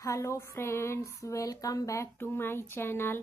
Hello friends, welcome back to my channel.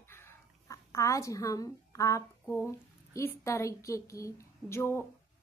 आज हम आपको इस तरीके की जो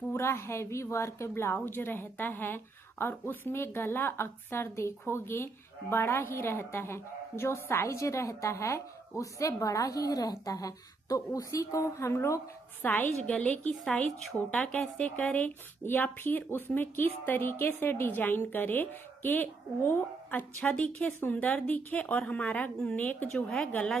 पूरा हैवी वर्क ब्लाउज रहता है और उसमें गला अक्सर देखोगे बड़ा ही रहता है, जो साइज रहता है उससे बड़ा ही रहता है। तो उसी को हम लोग साइज, गले की साइज छोटा कैसे करें या फिर उसमें किस तरीके से डिजाइन करें कि वो अच्छा दिखे, सुंदर दिखे और हमारा नेक जो है, गला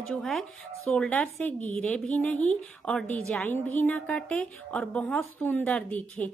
जो है शोल्डर से गिरे भी नहीं और डिजाइन भी ना कटे और बहुत सुंदर दिखे।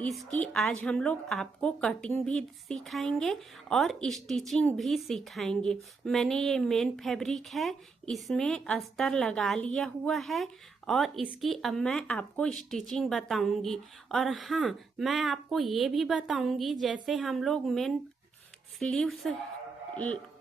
इसकी आज हम लोग आपको कटिंग भी सिखाएंगे और स्टिचिंग भी सिखाएंगे। मैंने ये मेन फैब्रिक है, इसमें अस्तर लगा लिया हुआ है और इसकी अब मैं आपको स्टिचिंग बताऊंगी। और हाँ, मैं आपको ये भी बताऊंगी जैसे हम लोग मेन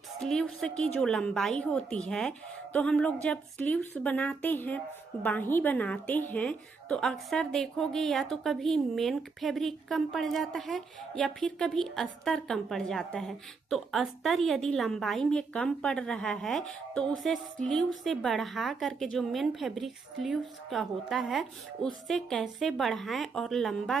स्लीव्स की जो लंबाई होती है, तो हम लोग जब स्लीव्स बनाते हैं, बाही बनाते हैं, तो अक्सर देखोगे या तो कभी मेन फैब्रिक कम पड़ जाता है या फिर कभी अस्तर कम पड़ जाता है। तो अस्तर यदि लंबाई में कम पड़ रहा है तो उसे स्लीव से बढ़ा करके, जो मेन फैब्रिक स्लीव्स का होता है उससे कैसे बढ़ाएं और लंबा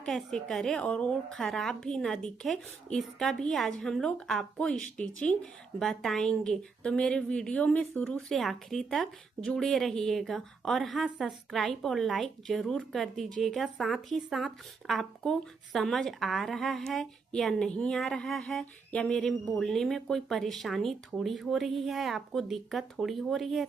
कैसे करें और वो खराब भी ना दिखे, इसका भी आज हम लोग आपको स्टिचिंग बताएंगे। तो मेरे वीडियो में शुरू से आखिरी तक जुड़े रहिएगा और हाँ, सब्सक्राइब और लाइक जरूर कर दीजिएगा। साथ ही साथ आपको समझ आ रहा है या नहीं आ रहा है, या मेरे बोलने में कोई परेशानी थोड़ी हो रही है, आपको दिक्कत थोड़ी हो रही है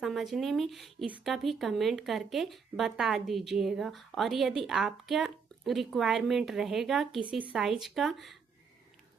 समझने में, इसका भी कमेंट करके बता दीजिएगा। और यदि आपका रिक्वायरमेंट रहेगा किसी साइज का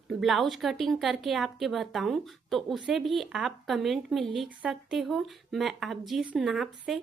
ब्लाउज कटिंग करके आपके बताऊं, तो उसे भी आप कमेंट में लिख सकते हो। मैं आप जिस नाप से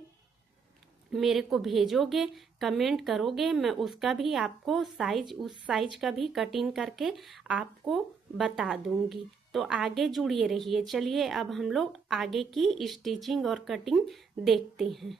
मेरे को भेजोगे, कमेंट करोगे, मैं उसका भी आपको साइज, उस साइज का भी कटिंग करके आपको बता दूंगी। तो आगे जुड़िए रहिए। चलिए अब हम लोग आगे की स्टिचिंग और कटिंग देखते हैं।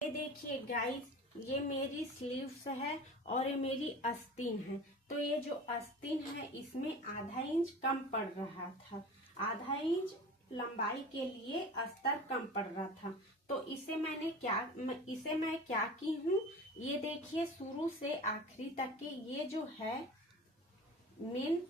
ये देखिए गाइस, ये मेरी स्लीव्स है और ये मेरी आस्तीन है। तो ये जो आस्तीन है इसमें आधा इंच कम पड़ रहा था, आधा इंच लंबाई के लिए अस्तर कम पड़ रहा था। तो इसे मैं क्या की हूँ, ये देखिए शुरू से आखिरी तक के ये जो है मेन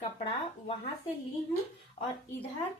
कपड़ा वहां से ली हूँ और इधर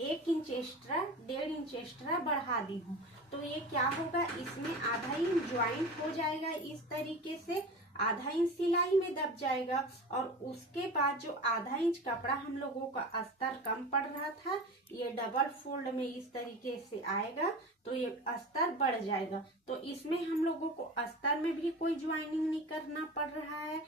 1 इंच एक्स्ट्रा, 1.5 इंच एक्स्ट्रा बढ़ा दी हूँ। तो ये क्या होगा, इसमें आधा इंच ज्वाइंट हो जाएगा, इस तरीके से आधा इंच सिलाई में दब जाएगा। और उसके बाद जो आधा इंच कपड़ा हम लोगों का अस्तर कम पड़ रहा था, ये डबल फोल्ड में इस तरीके से आएगा तो ये अस्तर बढ़ जाएगा। तो इसमें हम लोगों को अस्तर में भी कोई ज्वाइनिंग नहीं करना पड़ रहा है,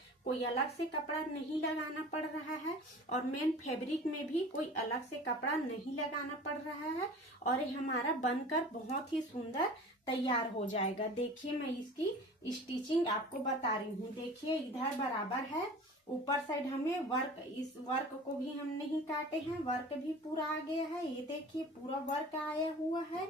कोई अलग से कपड़ा नहीं लगाना पड़ रहा है और मेन फैब्रिक में भी कोई अलग से कपड़ा नहीं लगाना पड़ रहा है और ये हमारा बनकर बहुत ही सुंदर तैयार हो जाएगा। देखिए मैं इसकी स्टिचिंग आपको बता रही हूँ। देखिए इधर बराबर है, ऊपर साइड हमें वर्क, इस वर्क को भी हम नहीं काटे हैं, वर्क भी पूरा आ गया है। ये देखिए पूरा वर्क आया हुआ है,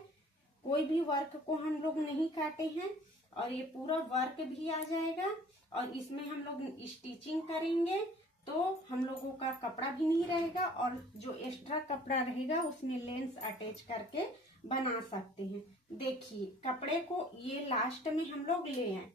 कोई भी वर्क को हम लोग नहीं काटे हैं और ये पूरा वर्क भी आ जाएगा। और इसमें हम लोग स्टिचिंग करेंगे तो हम लोगों का कपड़ा भी नहीं रहेगा और जो एक्स्ट्रा कपड़ा रहेगा उसमें लेंस अटैच करके बना सकते हैं। देखिए कपड़े को ये लास्ट में हम लोग ले आए,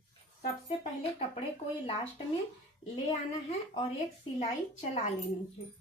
सबसे पहले कपड़े को ये लास्ट में ले आना है और एक सिलाई चला लेनी है।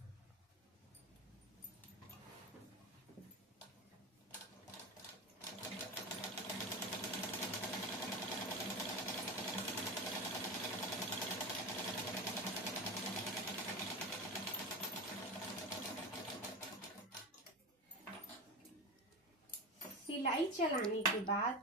सिलाई चलाने के बाद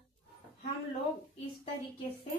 हम लोग इस तरीके से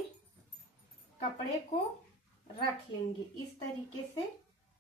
कपड़े को रख लेंगे, इस तरीके से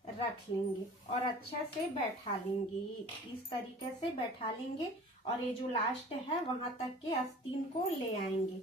रख लेंगे और अच्छा से बैठा लेंगे, इस तरीके से बैठा लेंगे और ये जो लास्ट है वहां तक के आस्तीन को ले आएंगे।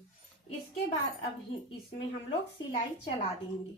इसके बाद अब इसमें हम लोग सिलाई चला देंगे।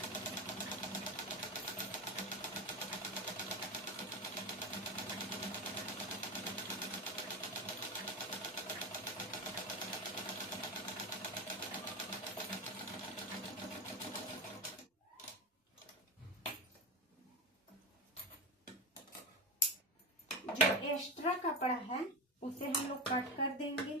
एक्स्ट्रा कपड़ा है उसे हम लोग कट कर देंगे।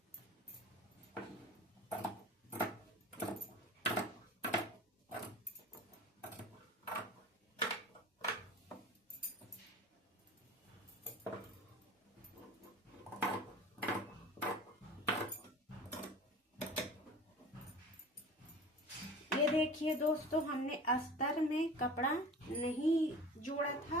ये देखिए दोस्तों, हमने अस्तर में कपड़ा नहीं जोड़ा था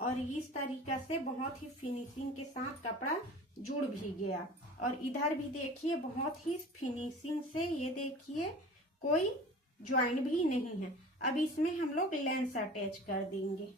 और इस तरीका से बहुत ही फिनिशिंग के साथ कपड़ा जुड़ भी गया। और इधर भी देखिए बहुत ही फिनिशिंग से, ये देखिए कोई ज्वाइन भी नहीं है। अब इसमें हम लोग लेंस अटैच कर देंगे।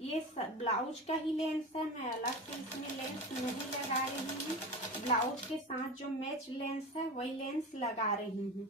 ये ब्लाउज का ही लेंस है, मैं अलग से इसमें लेंस नहीं लगा रही हूँ। ब्लाउज के साथ जो मैच लेंस है वही लेंस लगा रही हूँ।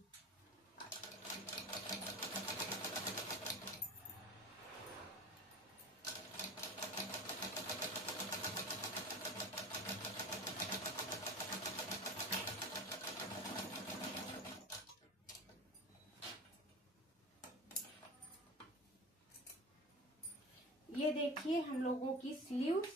ये देखिए हम लोगों की स्लीव्स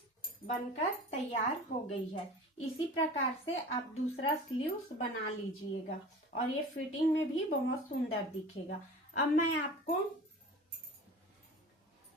बनकर तैयार हो गई है। इसी प्रकार से आप दूसरा स्लीव्स बना लीजिएगा और ये फिटिंग में भी बहुत सुंदर दिखेगा। अब मैं आपको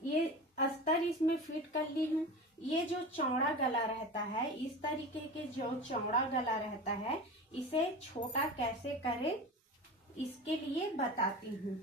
ये अस्तर इसमें फिट कर ली हूँ। ये जो चौड़ा गला रहता है, इस तरीके के जो चौड़ा गला रहता है, इसे छोटा कैसे करें इसके लिए बताती हूँ।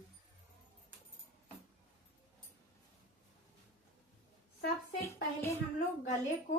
सबसे पहले हम लोग गले को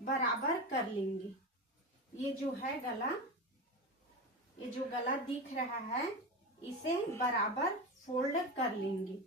बराबर कर लेंगे। ये जो है गला, ये जो गला दिख रहा है, इसे बराबर फोल्ड कर लेंगे।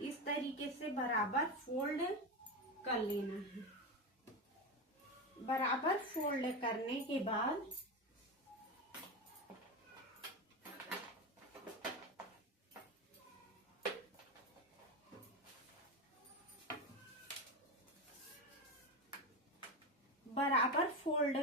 इस तरीके से बराबर फोल्ड कर लेना है। बराबर फोल्ड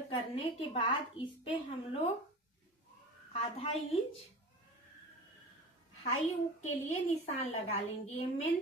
करने के बाद इस पे हम लोग आधा इंच हाई हुक के लिए निशान लगा लेंगे। ये मेन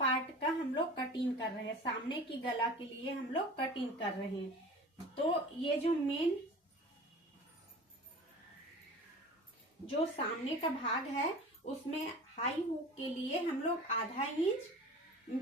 पार्ट का हम लोग कटिंग कर रहे हैं, सामने की गला के लिए हम लोग कटिंग कर रहे हैं। तो ये जो मेन जो सामने का भाग है उसमें हाई हुक के लिए हम लोग आधा इंच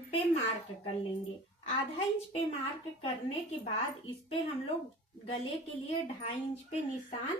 पे मार्क कर लेंगे। आधा इंच पे मार्क करने के बाद इस पे हम लोग गले के लिए 2.5 इंच पे निशान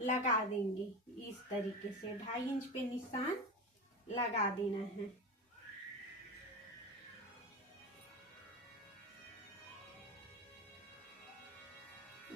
लगा देंगे। इस तरीके से 2.5 इंच पे निशान लगा देना है।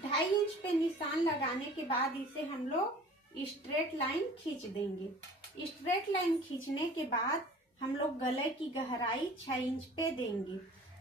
ढाई इंच पे निशान लगाने के बाद इसे हम लोग स्ट्रेट लाइन खींच देंगे। स्ट्रेट लाइन खींचने के बाद हम लोग गले की गहराई 6 इंच पे देंगे।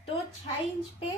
तो 6 इंच पे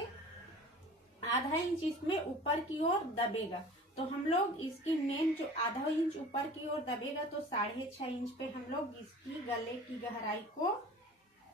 आधा इंच इसमें ऊपर की ओर दबेगा, तो हम लोग इसकी मेन जो आधा इंच ऊपर की ओर दबेगा तो 6.5 इंच पे हम लोग इसकी गले की गहराई को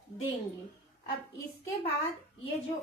देंगे। अब इसके बाद ये जो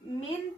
मेन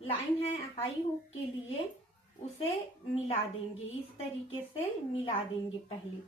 लाइन है हाई हुक के लिए उसे मिला देंगे। इस तरीके से मिला देंगे। पहले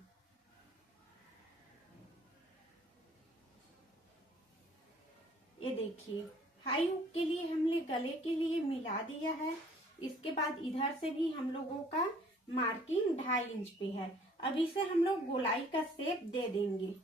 ये देखिए हाई हुक के लिए हमने गले के लिए मिला दिया है। इसके बाद इधर से भी हम लोगों का मार्किंग 2.5 इंच पे है। अब इसे हम लोग गोलाई का शेप दे देंगे,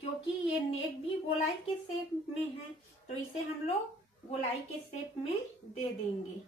क्योंकि ये नेक भी गोलाई के शेप में है, तो इसे हम लोग गोलाई के शेप में दे देंगे।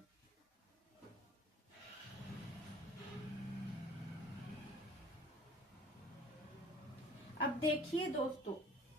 अब देखिए दोस्तों,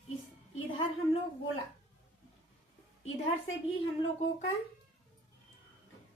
इस इधर हम लोग गोला, इधर से भी हम लोगों का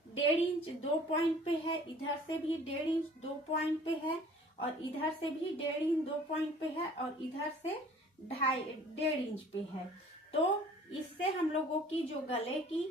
1.5 इंच 2 पॉइंट पे है, इधर से भी 1.5 इंच 2 पॉइंट पे है, और इधर से भी 1.5 इंच 2 पॉइंट पे है, और इधर से 1.5 इंच पे है। तो इससे हम लोगों की जो गले की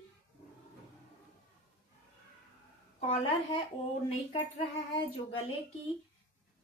कॉलर है वो नहीं कट रहा है, जो गले की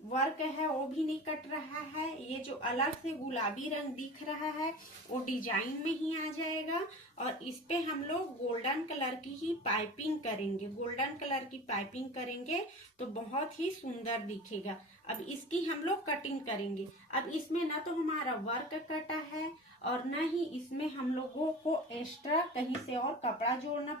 वर्क है वो भी नहीं कट रहा है। ये जो अलग से गुलाबी रंग दिख रहा है वो डिजाइन में ही आ जाएगा। और इस पे हम लोग गोल्डन कलर की ही पाइपिंग करेंगे, गोल्डन कलर की पाइपिंग करेंगे तो बहुत ही सुंदर दिखेगा। अब इसकी हम लोग कटिंग करेंगे। अब इसमें ना तो हमारा वर्क कटा है और न ही इसमें हम लोगों को एक्स्ट्रा कहीं से और कपड़ा जोड़ना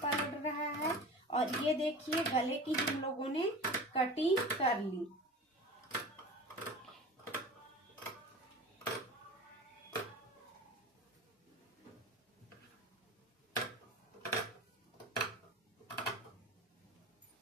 पड़ रहा है। और ये देखिए गले की हम लोगों ने कटिंग कर ली।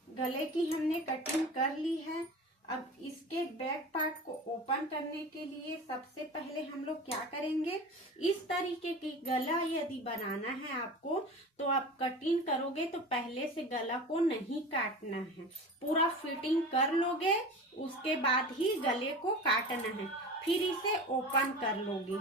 गले की हमने कटिंग कर ली है। अब इसके बैक पार्ट को ओपन करने के लिए सबसे पहले हम लोग क्या करेंगे, इस तरीके की गला यदि बनाना है आपको तो आप कटिंग करोगे तो पहले से गला को नहीं काटना है, पूरा फिटिंग कर लोगे उसके बाद ही गले को काटना है, फिर इसे ओपन कर लोगे।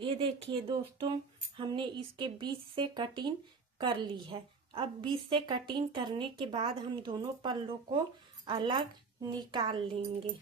ये देखिए दोस्तों, हमने इसके बीच से कटिंग कर ली है। अब बीच से कटिंग करने के बाद हम दोनों पल्लों को अलग निकाल लेंगे।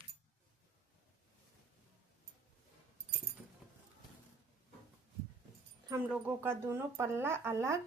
हम लोगों का दोनों पल्ला अलग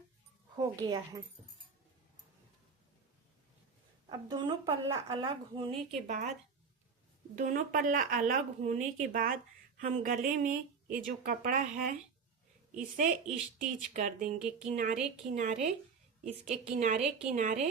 हो गया है। अब दोनों पल्ला अलग होने के बाद हम गले में ये जो कपड़ा है इसे स्टिच कर देंगे, किनारे किनारे, इसके किनारे किनारे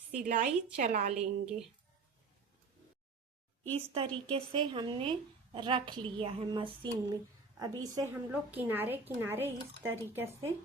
सिलाई चला लेंगे। इस तरीके से हमने रख लिया है मशीन में। अब इसे हम लोग किनारे किनारे इस तरीके से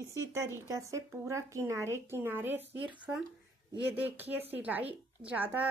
इसी तरीके से पूरा किनारे किनारे, सिर्फ ये देखिए सिलाई ज़्यादा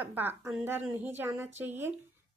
अंदर नहीं जाना चाहिए,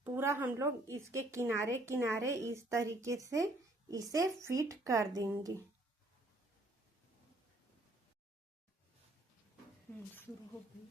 पूरा हम लोग इसके किनारे किनारे इस तरीके से इसे फिट कर देंगे। शुरू हो गई।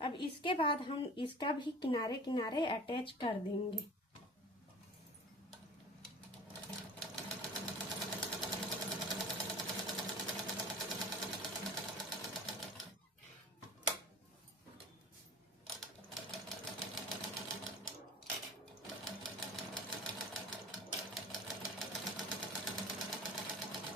अब इसके बाद हम इसका भी किनारे किनारे अटैच कर देंगे।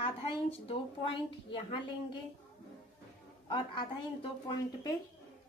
आधा इंच 2 पॉइंट यहाँ लेंगे और आधा इंच 2 पॉइंट पे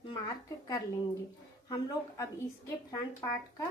मार्क कर लेंगे। हम लोग अब इसके फ्रंट पार्ट का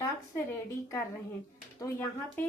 टक्स रेडी कर रहे हैं। तो यहाँ पे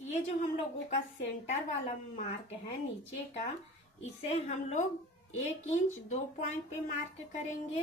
ये जो हम लोगों का सेंटर वाला मार्क है नीचे का, इसे हम लोग 1 इंच 2 पॉइंट पे मार्क करेंगे।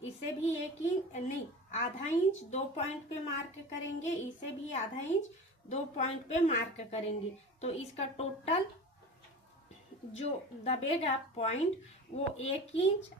इसे भी 1 इंच नहीं, आधा इंच 2 पॉइंट पे मार्क करेंगे। इसे भी आधा इंच 2 पॉइंट पे मार्क करेंगे। तो इसका टोटल जो दबेगा पॉइंट वो 1 इंच,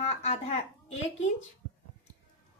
आधा 1 इंच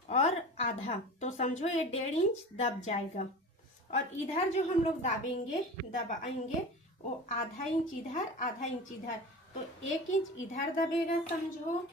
और आधा, तो समझो ये 1.5 इंच दब जाएगा। और इधर जो हम लोग दबाएंगे वो आधा इंच इधर, आधा इंच इधर, तो 1 इंच इधर दबेगा, समझो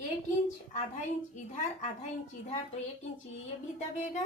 1 इंच, आधा इंच इधर, आधा इंच इधर, तो 1 इंच ये भी दबेगा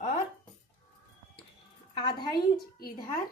और आधा इंच इधर,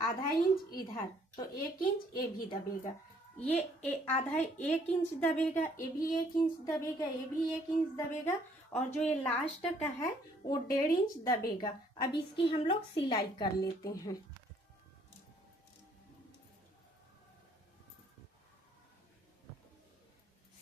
आधा इंच इधर, तो 1 इंच ये भी दबेगा। ये आधा 1 इंच दबेगा, ये भी 1 इंच दबेगा, ये भी 1 इंच दबेगा और जो ये लास्ट का है वो 1.5 इंच दबेगा। अब इसकी हम लोग सिलाई कर लेते हैं।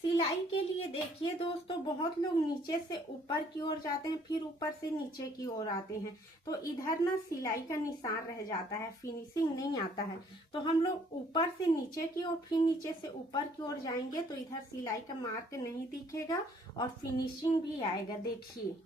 सिलाई के लिए देखिए दोस्तों, बहुत लोग नीचे से ऊपर की ओर जाते हैं, फिर ऊपर से नीचे की ओर आते हैं, तो इधर ना सिलाई का निशान रह जाता है, फिनिशिंग नहीं आता है। तो हम लोग ऊपर से नीचे की ओर फिर नीचे से ऊपर की ओर जाएंगे तो इधर सिलाई का मार्क नहीं दिखेगा और फिनिशिंग भी आएगा। देखिए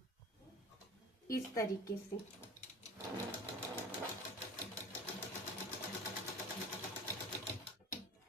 इस तरीके से।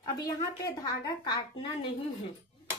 अब यहाँ पे धागा काटना नहीं है,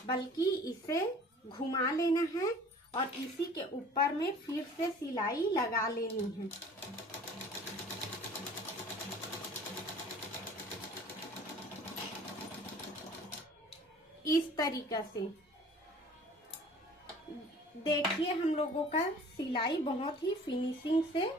बल्कि इसे घुमा लेना है और इसी के ऊपर में फिर से सिलाई लगा लेनी है। इस तरीका से देखिए हम लोगों का सिलाई बहुत ही फिनिशिंग से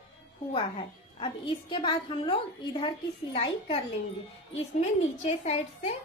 हुआ है। अब इसके बाद हम लोग इधर की सिलाई कर लेंगे, इसमें नीचे साइड से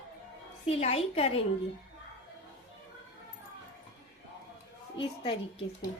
सिलाई करेंगे इस तरीके से।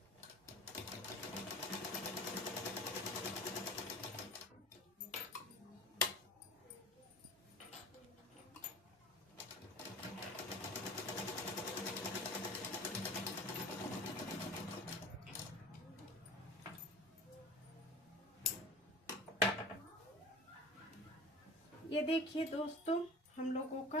ये देखिए दोस्तों, हम लोगों का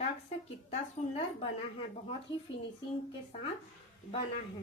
टक्स कितना सुंदर बना है, बहुत ही फिनिशिंग के साथ बना है।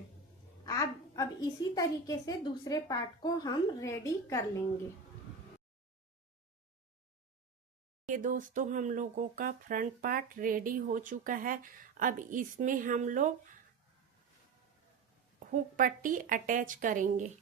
अब इसी तरीके से दूसरे पार्ट को हम रेडी कर लेंगे। ये दोस्तों हम लोगों का फ्रंट पार्ट रेडी हो चुका है। अब इसमें हम लोग हुक पट्टी अटैच करेंगे।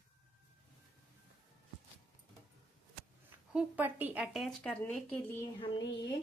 हुक पट्टी अटैच करने के लिए हमने ये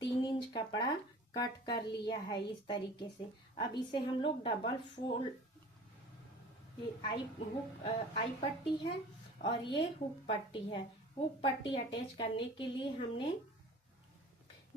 3 इंच कपड़ा कट कर लिया है इस तरीके से। अब इसे हम लोग डबल फोल्ड, ये आई पट्टी है और ये हुक पट्टी है। हुक पट्टी अटैच करने के लिए हमने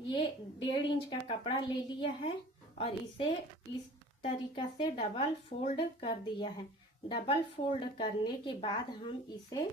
ये 1.5 इंच का कपड़ा ले लिया है और इसे इस तरीका से डबल फोल्ड कर दिया है। डबल फोल्ड करने के बाद हम इसे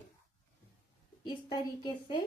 इस तरीके से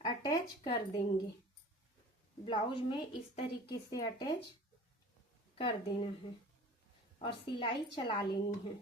अटैच कर देंगे। ब्लाउज में इस तरीके से अटैच कर देना है और सिलाई चला लेनी है।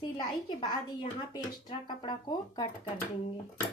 सिलाई के बाद यहाँ पे एक्स्ट्रा कपड़ा को कट कर देंगे।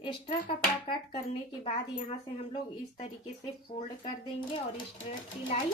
एक्स्ट्रा कपड़ा कट करने के बाद यहाँ से हम लोग इस तरीके से फोल्ड कर देंगे और स्ट्रेट सिलाई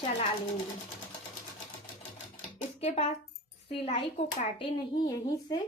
चला लेंगे। इसके बाद सिलाई को काटे नहीं, यहीं से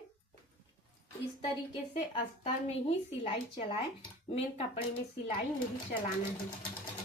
इस तरीके से अस्तर में ही सिलाई चलाए, मेन कपड़े में सिलाई नहीं चलाना है,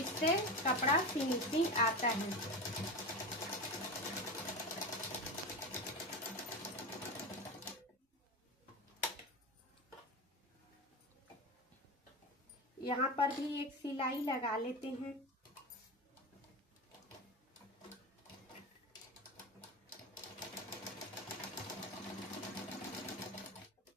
इससे कपड़ा फिनिशिंग आता है। यहाँ पर भी एक सिलाई लगा लेते हैं।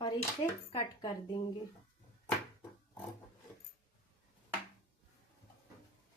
और इसे कट कर देंगे।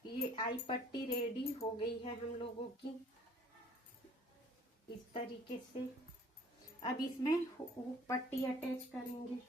ये आई पट्टी रेडी हो गई है हम लोगों की इस तरीके से। अब इसमें हुक पट्टी अटैच करेंगे।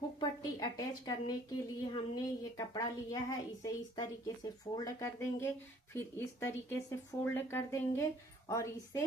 हुक पट्टी अटैच करने के लिए हमने ये कपड़ा लिया है, इसे इस तरीके से फोल्ड कर देंगे, फिर इस तरीके से फोल्ड कर देंगे और इसे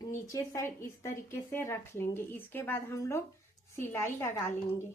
नीचे साइड इस तरीके से रख लेंगे। इसके बाद हम लोग सिलाई लगा लेंगे।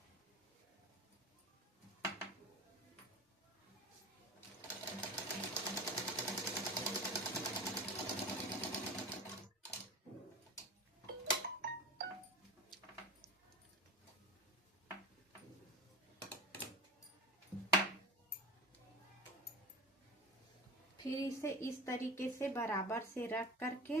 फिर इसे इस तरीके से बराबर से रख करके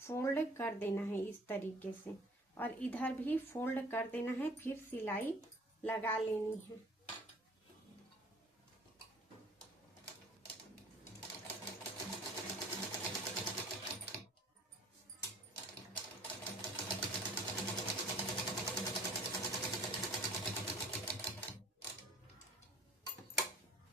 फोल्ड कर देना है इस तरीके से, और इधर भी फोल्ड कर देना है। फिर सिलाई लगा लेनी है।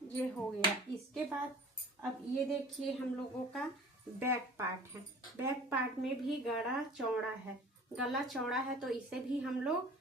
ये हो गया। इसके बाद अब ये देखिए हम लोगों का बैक पार्ट है। बैक पार्ट में भी गला चौड़ा है, गला चौड़ा है, तो इसे भी हम लोग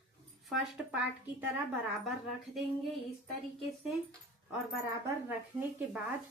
फर्स्ट पार्ट की तरह बराबर रख देंगे इस तरीके से। और बराबर रखने के बाद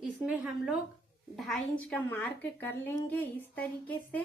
इसमें हम लोग 2.5 इंच का मार्क कर लेंगे इस तरीके से।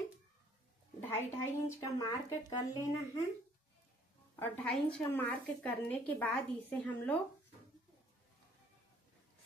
2.5 इंच का मार्क कर लेना है। और 2.5 इंच का मार्क करने के बाद इसे हम लोग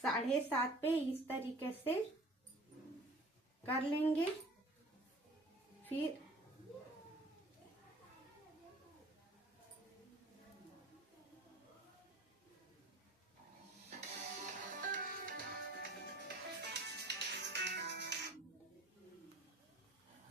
7.5 पे इस तरीके से कर लेंगे। फिर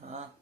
हाँ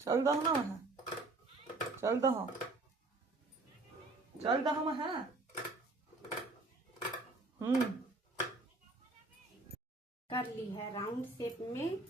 चल दो ना है, चल दो है। कर ली है राउंड शेप में।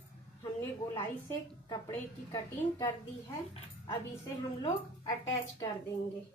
हमने गोलाई से कपड़े की कटिंग कर दी है। अब इसे हम लोग अटैच कर देंगे।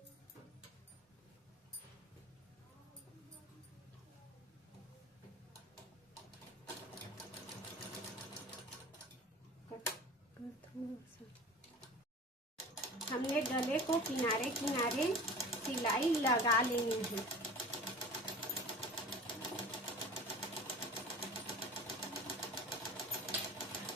हमने गले को किनारे किनारे सिलाई लगा लेनी है।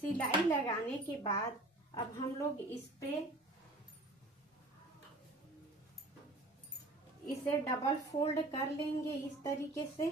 सिलाई लगाने के बाद अब हम लोग इसे डबल फोल्ड कर लेंगे इस तरीके से।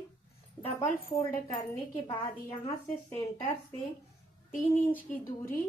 डबल फोल्ड करने के बाद यहाँ से सेंटर से 3 इंच की दूरी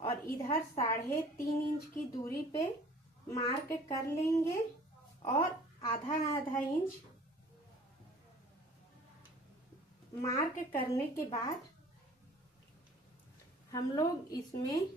और इधर 3.5 इंच की दूरी पे मार्क कर लेंगे। और आधा इंच मार्क करने के बाद हम लोग इसमें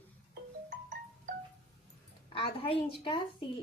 आधा इंच का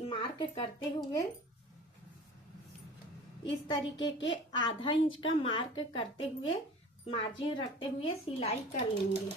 मार्क करते हुए इस तरीके के आधा इंच का मार्क करते हुए मार्जिन रखते हुए सिलाई कर लेंगे।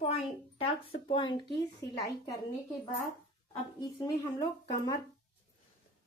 टक्स पॉइंट की सिलाई करने के बाद अब इसमें हम लोग कमर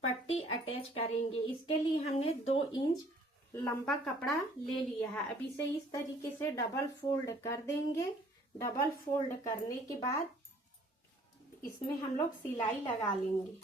पट्टी अटैच करेंगे। इसके लिए हमने 2 इंच लंबा कपड़ा ले लिया है। अब इसे इस तरीके से डबल फोल्ड कर देंगे। डबल फोल्ड करने के बाद इसमें हम लोग सिलाई लगा लेंगे।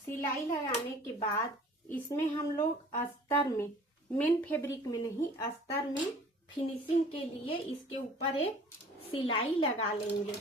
सिलाई लगाने के बाद इसमें हम लोग अस्तर में, मेन फैब्रिक में नहीं, अस्तर में फिनिशिंग के लिए इसके ऊपर एक सिलाई लगा लेंगे।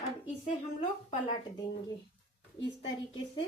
अब इसे हम लोग पलट देंगे, इस तरीके से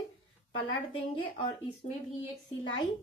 पलट देंगे और इसमें भी एक सिलाई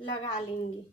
लगा लेंगे।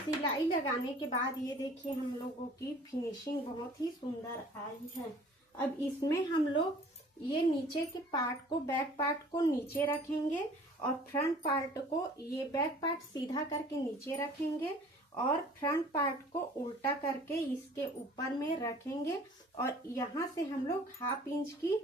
सिलाई लगाने के बाद ये देखिए हम लोगों की फिनिशिंग बहुत ही सुंदर आई है। अब इसमें हम लोग ये नीचे के पार्ट को, बैक पार्ट को नीचे रखेंगे और फ्रंट पार्ट को, ये बैक पार्ट सीधा करके नीचे रखेंगे और फ्रंट पार्ट को उल्टा करके इसके ऊपर में रखेंगे और यहाँ से हम लोग 1/2 इंच की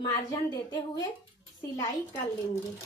मार्जिन देते हुए सिलाई कर लेंगे।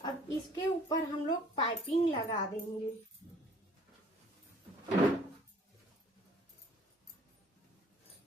अब इसके ऊपर हम लोग पाइपिंग लगा देंगे।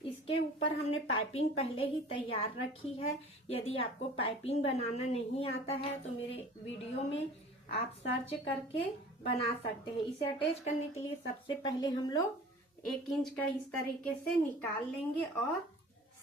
इसके ऊपर हमने पाइपिंग पहले ही तैयार रखी है। यदि आपको पाइपिंग बनाना नहीं आता है तो मेरे वीडियो में आप सर्च करके बना सकते हैं। इसे अटैच करने के लिए सबसे पहले हम लोग 1 इंच का इस तरीके से निकाल लेंगे और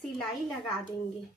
सिलाई लगा देंगे।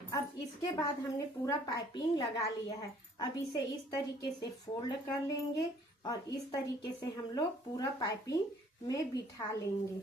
अब इसके बाद हमने पूरा पाइपिंग लगा लिया है। अब इसे इस तरीके से फोल्ड कर लेंगे और इस तरीके से हम लोग पूरा पाइपिंग में बिठा लेंगे।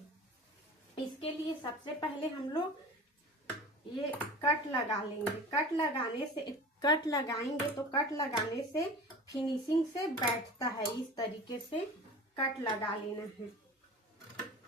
इसके लिए सबसे पहले हम लोग ये कट लगा लेंगे। कट लगाएंगे तो कट लगाने से फिनिशिंग से बैठता है। इस तरीके से कट लगा लेना है।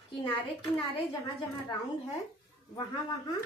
किनारे किनारे जहां जहां राउंड है वहां वहां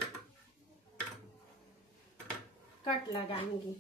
कट लगाएंगे।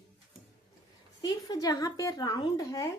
सिर्फ जहां पे राउंड है,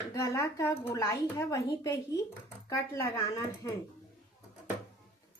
गला का गोलाई है, वहीं पे ही कट लगाना है।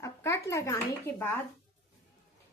अब कट लगाने के बाद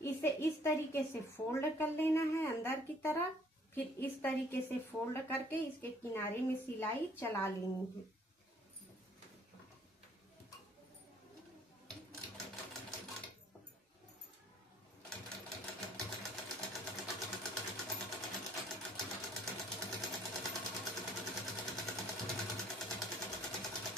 इसे इस तरीके से फोल्ड कर लेना है अंदर की तरफ। फिर इस तरीके से फोल्ड करके इसके किनारे में सिलाई चला लेनी है।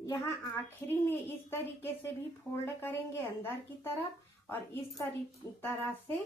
यहाँ आखिरी में इस तरीके से भी फोल्ड करेंगे अंदर की तरफ और इस तरह से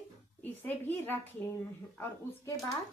इसे भी रख लेना है। और उसके बाद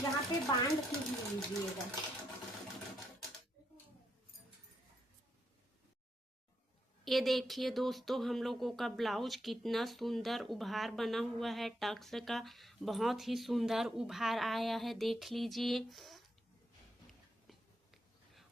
यहाँ पे बांध के भी लीजिएगा। ये देखिए दोस्तों, हम लोगों का ब्लाउज कितना सुंदर उभार बना हुआ है। टक्स का बहुत ही सुंदर उभार आया है, देख लीजिए।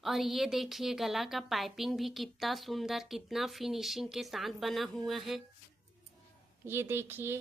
और ये देखिए गला का पाइपिंग भी कितना सुंदर, कितना फिनिशिंग के साथ बना हुआ है, ये देखिए।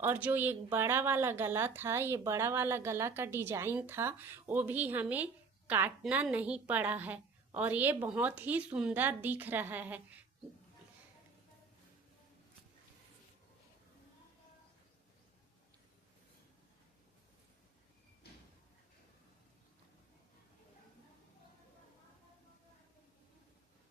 और जो ये बड़ा वाला गला था, ये बड़ा वाला गला का डिजाइन था, वो भी हमें काटना नहीं पड़ा है और ये बहुत ही सुंदर दिख रहा है।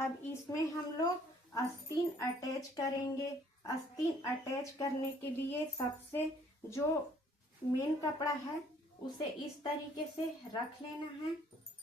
अब इसमें हम लोग आस्तीन अटैच करेंगे। आस्तीन अटैच करने के लिए सबसे जो मेन कपड़ा है उसे इस तरीके से रख लेना है,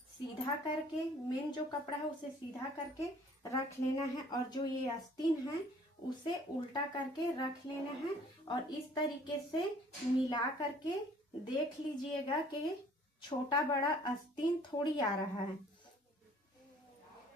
सीधा करके। मेन जो कपड़ा है उसे सीधा करके रख लेना है और जो ये आस्तीन है उसे उल्टा करके रख लेना है। और इस तरीके से मिला करके देख लीजिएगा कि छोटा बड़ा आस्तीन थोड़ी आ रहा है।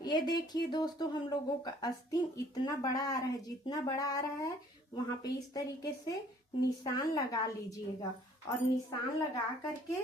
ये देखिए दोस्तों, हम लोगों का आस्तीन इतना बड़ा आ रहा है। जितना बड़ा आ रहा है वहां पे इस तरीके से निशान लगा लीजिएगा और निशान लगा करके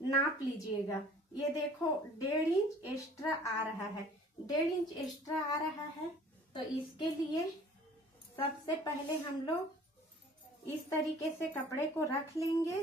नाप लीजिएगा। ये देखो 1.5 इंच एक्स्ट्रा आ रहा है, 1.5 इंच एक्स्ट्रा आ रहा है। तो इसके लिए सबसे पहले हम लोग इस तरीके से कपड़े को रख लेंगे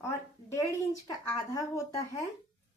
और 1.5 इंच का आधा होता है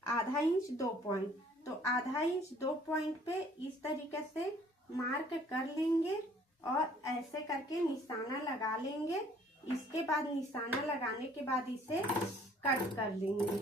आधा इंच 2 पॉइंट, तो आधा इंच 2 पॉइंट पे इस तरीके से मार्क कर लेंगे और ऐसे करके निशाना लगा लेंगे। इसके बाद निशाना लगाने के बाद इसे कट कर लेंगे।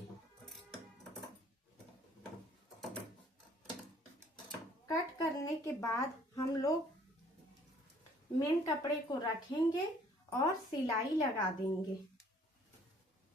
कट करने के बाद हम लोग मेन कपड़े को रखेंगे और सिलाई लगा देंगे।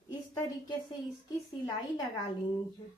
इस तरीके से इसकी सिलाई लगा लेनी है।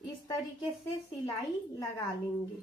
इस तरीके से सिलाई लगा लेंगे।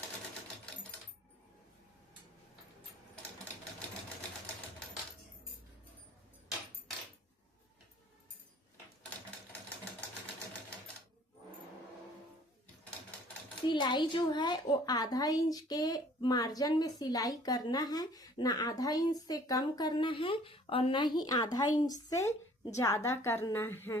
सिलाई जो है वो आधा इंच के मार्जिन में सिलाई करना है, ना आधा इंच से कम करना है और ना ही आधा इंच से ज्यादा करना है।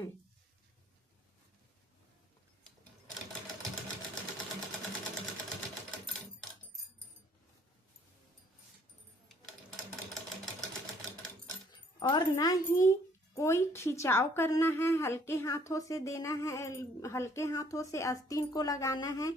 और ना ही कोई खिंचाव करना है, हल्के हाथों से देना है, हल्के हाथों से आस्तीन को लगाना है।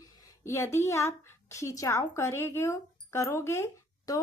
यदि आप खिंचाव करोगे तो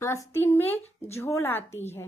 आस्तीन में झोल आती है।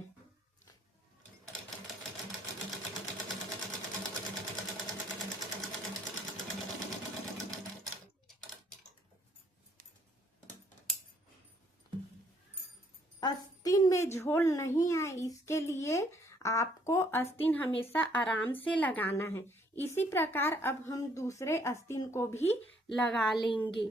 आस्तीन में झोल नहीं आए इसके लिए आपको आस्तीन हमेशा आराम से लगाना है। इसी प्रकार अब हम दूसरे आस्तीन को भी लगा लेंगे।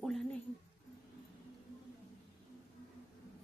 उल्हा नहीं,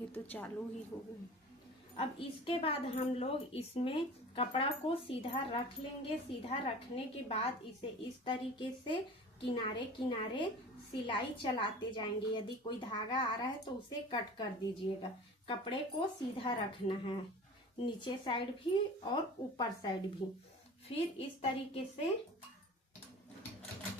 ये तो चालू ही हो गई। अब इसके बाद हम लोग इसमें कपड़ा को सीधा रख लेंगे। सीधा रखने के बाद इसे इस तरीके से किनारे किनारे सिलाई चलाते जाएंगे। यदि कोई धागा आ रहा है तो उसे कट कर दीजिएगा। कपड़े को सीधा रखना है, नीचे साइड भी और ऊपर साइड भी। फिर इस तरीके से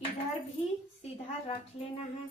इधर भी सीधा रख लेना है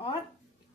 और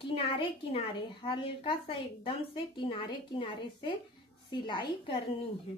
किनारे किनारे हल्का सा एकदम से किनारे किनारे से सिलाई करनी है।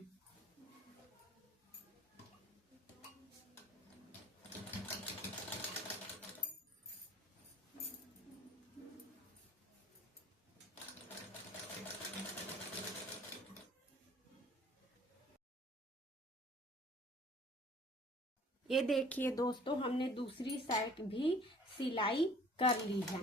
ये देखिए दोस्तों, हमने दूसरी साइड भी सिलाई कर ली है।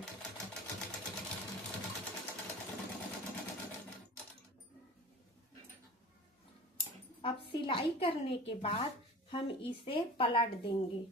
अब सिलाई करने के बाद हम इसे पलट देंगे।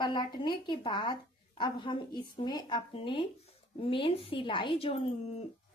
पलटने के बाद अब हम इसमें अपने मेन सिलाई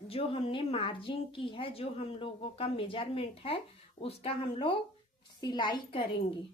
जो हमने मार्जिन की है, जो हम लोगों का मेजरमेंट है, उसका हम लोग सिलाई करेंगे।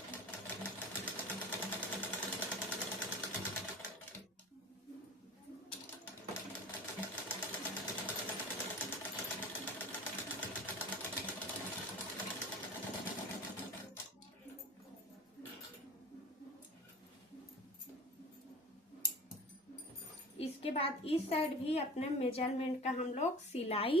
इसके बाद इस साइड भी अपने मेजरमेंट का हम लोग सिलाई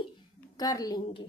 कर लेंगे।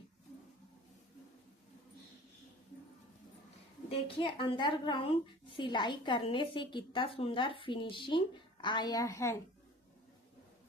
देखिए अंडरग्राउंड सिलाई करने से कितना सुंदर फिनिशिंग आया है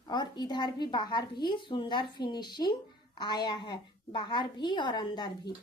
और इधर भी बाहर भी सुंदर फिनिशिंग आया है, बाहर भी और अंदर भी।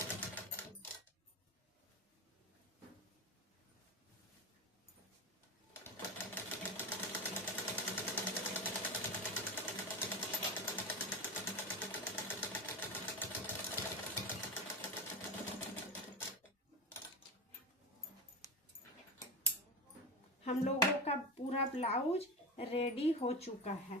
हम लोगों का पूरा ब्लाउज रेडी हो चुका है।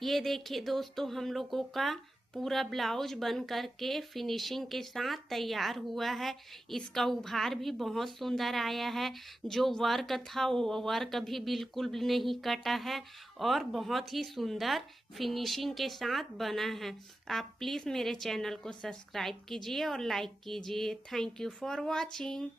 ये देखिए दोस्तों, हम लोगों का पूरा ब्लाउज बन करके फिनिशिंग के साथ तैयार हुआ है। इसका उभार भी बहुत सुंदर आया है। जो वर्क था वो वर्क भी बिल्कुल नहीं कटा है और बहुत ही सुंदर फिनिशिंग के साथ बना है। आप प्लीज़ मेरे चैनल को सब्सक्राइब कीजिए और लाइक कीजिए। Thank you for watching.